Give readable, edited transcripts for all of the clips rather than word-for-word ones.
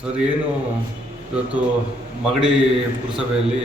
Sir, ಏನು ಇವತ್ತು ಮಾಗಡಿ ಪುರಸಭೆಯಲ್ಲಿ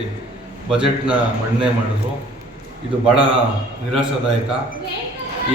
ಬಜೆಟ್ನ ಮಂಡನೆ ಮಾಡಿದ್ರು. ಇದು ಭಾಳ ನಿರಾಶಾದಾಯಕ.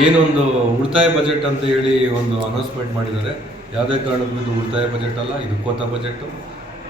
ಏನೊಂದು ಉಳಿತಾಯ ಬಜೆಟ್ ಅಂತ ಹೇಳಿ ಒಂದು ಅನೌನ್ಸ್ಮೆಂಟ್ ಮಾಡಿದ್ದಾರೆ. ಯಾವುದೇ ಕಾರಣಕ್ಕೂ ಇದು ಉಳಿತಾಯ ಬಜೆಟ್ ಅಲ್ಲ, ಇದು ಕೋತ ಬಜೆಟು.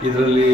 ಇದರಲ್ಲಿ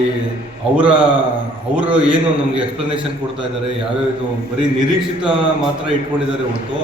ಅವರು ಏನು ನಮಗೆ ಎಕ್ಸ್ಪ್ಲನೇಷನ್ ಕೊಡ್ತಾ ಇದ್ದಾರೆ, ಯಾವ್ಯಾವುದು ಬರೀ ನಿರೀಕ್ಷಿತ ಮಾತ್ರ ಇಟ್ಕೊಂಡಿದ್ದಾರೆ ಹೊರತು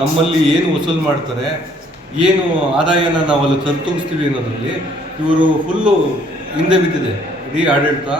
ನಮ್ಮಲ್ಲಿ ಏನು ವಸೂಲು ಮಾಡ್ತಾರೆ, ಏನು ಆದಾಯನ ನಾವು ಅಲ್ಲಿ ಸರಿತೂಗಿಸ್ತೀವಿ ಅನ್ನೋದ್ರಲ್ಲಿ ಇವರು ಫುಲ್ಲು ಹಿಂದೆ ಬಿದ್ದಿದೆ. ಇಡೀ ಆಡಳಿತ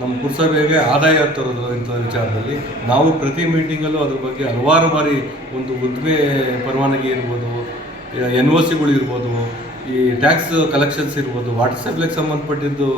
ನಮ್ಮ ಪುರಸಭೆಗೆ ಆದಾಯ ತರೋದು ಇಂಥ ವಿಚಾರದಲ್ಲಿ ನಾವು ಪ್ರತಿ ಮೀಟಿಂಗಲ್ಲೂ ಅದ್ರ ಬಗ್ಗೆ ಹಲವಾರು ಬಾರಿ ಒಂದು ಉದ್ದಿಮೆ ಪರವಾನಗಿ ಇರ್ಬೋದು, NOCಗಳು ಇರ್ಬೋದು, ಈ ಟ್ಯಾಕ್ಸ್ ಕಲೆಕ್ಷನ್ಸ್ ಇರ್ಬೋದು, ವಾಟರ್ ಸಪ್ಲೈಗೆ ಸಂಬಂಧಪಟ್ಟಿದ್ದು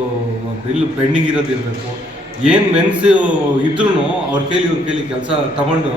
ಬಿಲ್ ಪೆಂಡಿಂಗ್ ಇರೋದು ಇರಬೇಕು. ಏನು ಮೆನ್ಸು ಇದ್ರೂ ಅವ್ರ ಕೈಲಿ ಕೆಲಸ ತಗೊಂಡು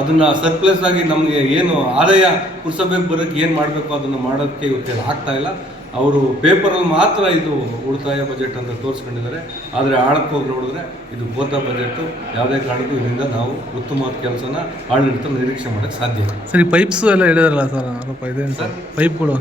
ಅದನ್ನು ಸರ್ಪ್ಲಸ್ ಆಗಿ ನಮಗೆ ಏನು ಆದಾಯ ಪುರಸಭೆಗೆ ಬರೋಕ್ಕೆ ಏನು ಮಾಡಬೇಕು ಅದನ್ನು ಮಾಡೋಕ್ಕೆ ಇವ್ರ ಕೈಲಿ ಆಗ್ತಾಯಿಲ್ಲ. ಅವರು ಪೇಪರಲ್ಲಿ ಮಾತ್ರ ಇದು ಉಳಿತಾಯ ಬಜೆಟ್ ಅಂತ ತೋರಿಸ್ಕೊಂಡಿದ್ದಾರೆ. ಆದರೆ ಆಳಕ್ಕೆ ಹೋಗಿ ನೋಡಿದ್ರೆ ಇದು ಕೋತ ಬಜೆಟು. ಯಾವುದೇ ಕಾರಣಕ್ಕೂ ಇದರಿಂದ ನಾವು ಉತ್ತಮವಾದ ಕೆಲಸನ ಆಡಳಿತ ನಿರೀಕ್ಷೆ ಮಾಡೋಕ್ಕೆ ಸಾಧ್ಯ ಇಲ್ಲ. ಸರ್, ಈ ಪೈಪ್ಸ್ ಎಲ್ಲ ಹೇಳಿದಾರಲ್ಲ ಸರ್, ಆರೋಪ ಇದೆ ಸರ್. ಪೈಪ್ಗಳು,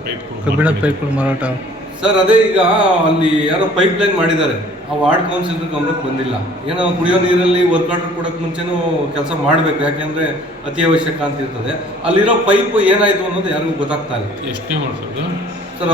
ಕಬ್ಬಿಣದ ಪೈಪ್ಗಳು ಮಾರಾಟ ಸರ್, ಅದೇ ಈಗ ಅಲ್ಲಿ ಯಾರೋ ಪೈಪ್ ಲೈನ್ ಮಾಡಿದ್ದಾರೆ. ಆ ವಾರ್ಡ್ ಕೌನ್ಸಿಲರ್ ಗಮನಕ್ಕೆ ಬಂದಿಲ್ಲ. ಏನೋ ಕುಡಿಯೋ ನೀರಲ್ಲಿ ವರ್ಕ್ ಆರ್ಡರ್ ಕೊಡೋಕ್ಕೆ ಮುಂಚೆನೂ ಕೆಲಸ ಮಾಡಬೇಕು, ಯಾಕೆಂದರೆ ಅತಿ ಅವಶ್ಯಕ ಅಂತ ಇರ್ತದೆ. ಅಲ್ಲಿರೋ ಪೈಪ್ ಏನಾಯಿತು ಅನ್ನೋದು ಯಾರಿಗೂ ಗೊತ್ತಾಗ್ತಾ ಇಲ್ಲ. ಎಷ್ಟೇ ಮಾಡ್ಸೋದು ಸರ್?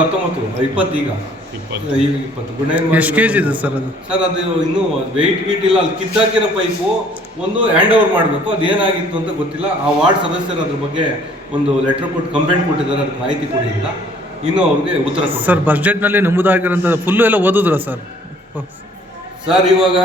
20 ಈಗ 20 ಗುಣ. ಎಷ್ಟು ಕೆಜಿ ಇದೆ ಸರ್ ಅದು? ಸರ್, ಅದು ಇನ್ನೂ ವೆಯ್ಟ್ ಗೀಟ್ ಇಲ್ಲ. ಅಲ್ಲಿ ಕಿತ್ತಾಕಿರೋ ಪೈಪು ಒಂದು ಹ್ಯಾಂಡ್ ಓವರ್ ಮಾಡಬೇಕು. ಅದು ಏನಾಗಿತ್ತು ಅಂತ ಗೊತ್ತಿಲ್ಲ. ಆ ವಾರ್ಡ್ ಸದಸ್ಯರು ಅದ್ರ ಬಗ್ಗೆ ಒಂದು ಲೆಟರ್ ಕೊಟ್ಟು ಕಂಪ್ಲೇಂಟ್ ಕೊಟ್ಟಿದ್ದಾರೆ. ಅದಕ್ಕೆ ಮಾಹಿತಿ ಕೊಡಿಲ್ಲ, ಇನ್ನೂ ಅವ್ರಿಗೆ ಉತ್ತರ ಕೊಡಿ. ಸರ್, ಬಜೆಟ್ನಲ್ಲಿ ನಮೂದಾಗಿರೋಂಥ ಫುಲ್ಲು ಎಲ್ಲ ಓದಿದ್ರ ಸರ್? ಸರ್, ಇವಾಗ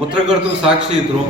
ಪತ್ರಕರ್ತರು ಸಾಕ್ಷಿ ಇದ್ರು.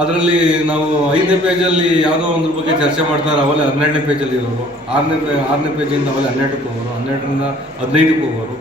ಅದರಲ್ಲಿ ನಾವು 5ನೇ ಪೇಜಲ್ಲಿ ಯಾವುದೋ ಒಂದ್ರ ಬಗ್ಗೆ ಚರ್ಚೆ ಮಾಡ್ತಾರೆ. ಅವಲೇ 12ನೇ ಪೇಜಲ್ಲಿ ಇರೋರು, 6ನೇ ಪೇಜಿಂದ ಅವಲೇ 12ಕ್ಕೆ ಹೋಗೋರು, 12ರಿಂದ 15ಕ್ಕೆ ಹೋಗೋರು.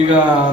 ಈಗ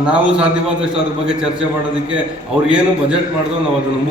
ನಾವು ಸಾಧ್ಯವಾದಷ್ಟು ಅದ್ರ ಬಗ್ಗೆ ಚರ್ಚೆ ಮಾಡೋದಕ್ಕೆ ಅವ್ರಿಗೇನು ಬಜೆಟ್ ಮಾಡಿದೋ ನಾವು ಅದನ್ನು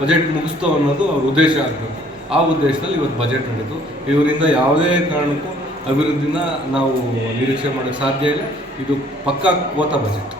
ಬಜೆಟ್ ಮುಗಿಸ್ತೋ ಅನ್ನೋದು ಅವ್ರ ಉದ್ದೇಶ ಆಗಬೇಕು. ಆ ಉದ್ದೇಶದಲ್ಲಿ ಇವತ್ತು ಬಜೆಟ್ ನಡೀತು. ಇವರಿಂದ ಯಾವುದೇ ಕಾರಣಕ್ಕೂ ಅಭಿವೃದ್ಧಿನ ನಾವು ನಿರೀಕ್ಷೆ ಮಾಡೋಕ್ಕೆ ಸಾಧ್ಯ ಇಲ್ಲ. ಇದು ಪಕ್ಕಾ ಕೋತ ಬಜೆಟ್.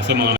ಅಸಮಾನ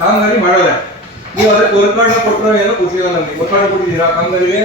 ಕಾಮಗಾರಿ ಮಾಡೋದೆ ನೀವು ಅದಕ್ಕೆ ವರ್ಕ್ ಆರ್ಡರ್ ಕೊಟ್ಟರೆ ಏನೋ ಕೊಟ್ಟಿಲ್ಲ. ನಮಗೆ ವರ್ಕ್ ಆರ್ಡರ್ ಕೊಟ್ಟಿದ್ದೀರಾ ಕಾಮಗಾರಿಗೆ?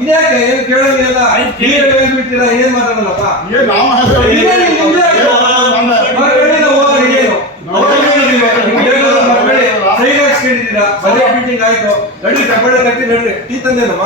ಇದ್ಯಾಕೆ ಏನು ಕೇಳೋದಿಲ್ಲ, ಹೇಳ್ಬಿಡ್ತೀರಾ, ಏನ್ ಮಾತಾಡಲ್ಲಪ್ಪ. ಬಜೆಟ್ ಮೀಟಿಂಗ್ ಆಯ್ತು, ನಡಿ ಕಬ್ಬಳ ಕಟ್ಟಿ ನಡ್ರಿ ಟೀ ತಂದೇನಮ್ಮ.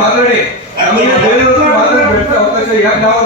ಮಾತಾಡಿ ನಮಗೆ ಬೇರೆಯವರು ಮಾತಾಡ್ಬೇಕು ಅವಕಾಶ. ಯಾಕೆ ನಾವು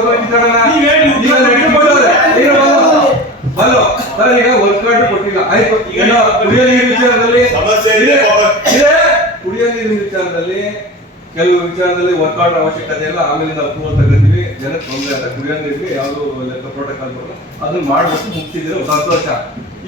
ಬಲ್ಲೋ ಸರ್, ಈಗ ವರ್ಕ್ ಆರ್ಡರ್ ಕೊಟ್ಟಿಲ್ಲ ಆಯ್ತು. ಈಗ ಕುಡಿಯೋ ನೀರಿನ ವಿಚಾರದಲ್ಲಿ ಕೆಲವು ವಿಚಾರದಲ್ಲಿ ವರ್ಕ್ ಆರ್ಡರ್ ಅವಶ್ಯಕತೆ ಇಲ್ಲ. ಆಮೇಲೆ ನಾವು ಅಪ್ರೂವಲ್ ತಗೋತೀವಿ. ಜನಕ್ಕೆ ತೊಂದರೆ ಆದ ಕುಡಿಯೋ ನೀರಿಗೆ ಯಾವುದು ಲೆಕ್ಕ ಪ್ರೋಟೋಕಾಲ್ ಬರೋದು ಅದನ್ನ ಮಾಡ್ಬಿಟ್ಟು ಮುಗಿಸಿದ್ರೆ ಸಂತೋಷ.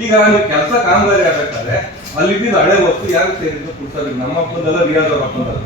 ಈಗ ನೀವು ಕೆಲಸ ಕಾಮಗಾರಿ ಆಗ್ಬೇಕಾದ್ರೆ ಅಲ್ಲಿದ್ದ ಹಳೆ ವಸ್ತು ಯಾರು ಸೇರಿದ್ರು? ಪುರಸಭೆಗೆ. ನಮ್ಮ ಅಪ್ಪಂದಲ್ಲ, ರಿಯಾಜ್ ಅವ್ರ ಅಪ್ಪಂದಲ್ಲ,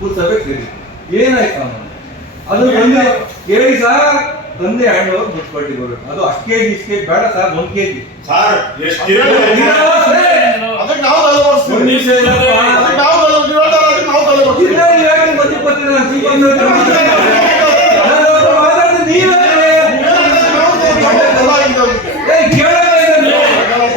ಪುರಸಭೆಗೆ ಸೇರಿದ್ರು. ಏನಾಯ್ತು ಅನ್ನೋದು ಅದು ಬಂದು ಕೇಳಿ ಸರ್, ತಂದೆ ಹ್ಯಾಂಡ್ ಓವರ್ ಮುಟ್ಕೊಳ್ತಿ ಬರಬೇಕು. ಅದು ಅಷ್ಟು ಕೆಜಿ ಇಷ್ಟು ಕೆಜಿ ಬೇಡ ಸರ್, 1 kg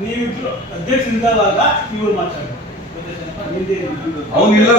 ನೀವಿಬ್ರು ಅಧ್ಯಕ್ಷ ಇವ್ರು ಮಾತಾಡ್ತಾರೆ. ಅವನಿಲ್ಲ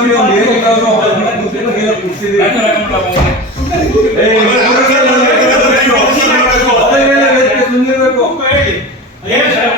ಏನ್ ಸರ್?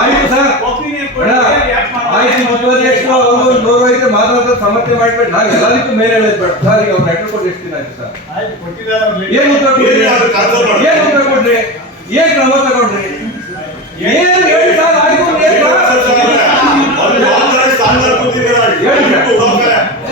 ಆಯ್ತು ಸರ್ ಒಪಿನಿಯನ್ ಅಣ್ಣ, ಕೊಡ್ತಾರೆ, ಯಾಕ್ ಆಯ್ತು ಮಾತಾಡ್ತಾರೆ? ಉಪಾಧ್ಯಕ್ಷರು ಅವರು 105 ಮಾತಾಡ್ತಾರೆ ಸಮಸ್ಯೆ ಮಾಡ್ಬೇಡಿ. ನಾವು ಎಲ್ಲದಕ್ಕೂ ಮೇಲೆ ಹೇಳಬೇಡ ಸರ್. ಈಗ ಅವ್ರು ಲೆಟರ್ ಕೊಟ್ಟು ಎಷ್ಟು ದಿನ ಆಯ್ತು ಸರ್? ಆಯ್ತು, ಕೊಟ್ಟಿದ್ದಾರೆ ಅವ್ರು. ಏನ್ ಉತ್ತರ ಕೊಡ್ರಿ? ಏನ್ ಉತ್ತರ ಕೊಡ್ರಿ? ಏನ್ ಕ್ರಮ ತಗೊಂಡ್ರಿ? ಏನ್ ಹೇಳಿ ಸರ್? ಆಯ್ತು ಏನ್ ಕ್ರಮ?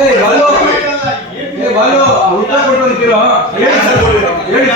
ಏ ಬಾಲು, ಏ ಬಾಲು, ಉತ್ತರ ಕೊಟ್ಟಂತೀರೋ? ಹೇಳಿ ಸರ್, ಹೇಳಿ.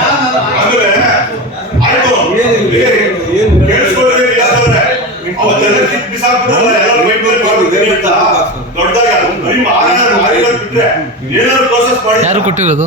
ಯಾರು ಕೊಟ್ಟಿರೋದು?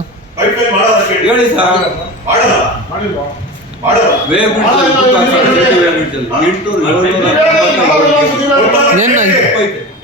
ಹೇಳಿ ಸರ್.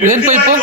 ಏನ್ ಪೈಪು?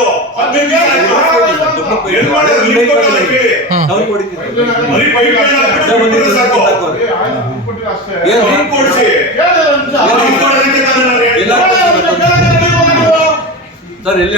ಸರ್ ಎಲ್ಲಿ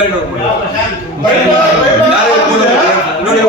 ನೋಡಿ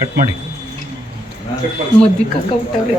ಕಟ್ ಮಾಡಿ. ಮುದ್ದೆ ಕಾಕಬಿಟ್ಟವ್ರೆ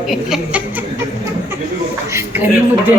ಕರಿ ಮುದ್ದೆ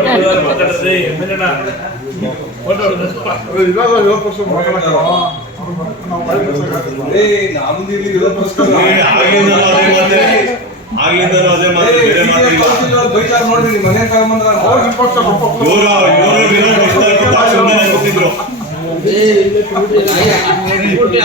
ನೋಡ್ರಿ ಮನೆ ತಗೊಂಡ್ಬಂದ್ರ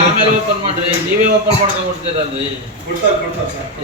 ಆಮೇಲೆ ಓಪನ್ ಮಾಡ್ರಿ, ನೀವೇ ಓಪನ್ ಮಾಡ್ಕೊಂಡ್ ಕೊಡ್ತೀರಲ್ರಿ.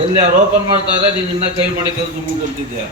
ಎಲ್ಲಿ ಅವ್ರು ಓಪನ್ ಮಾಡ್ತಾರೆ, ನೀನ್ ಇನ್ನ ಕೈ ಮಾಡಿ ಕೆಲಸ ಕೊಡ್ತಿದ್ಯಾ?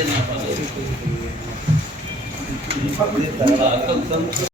ಏನಪ್ಪ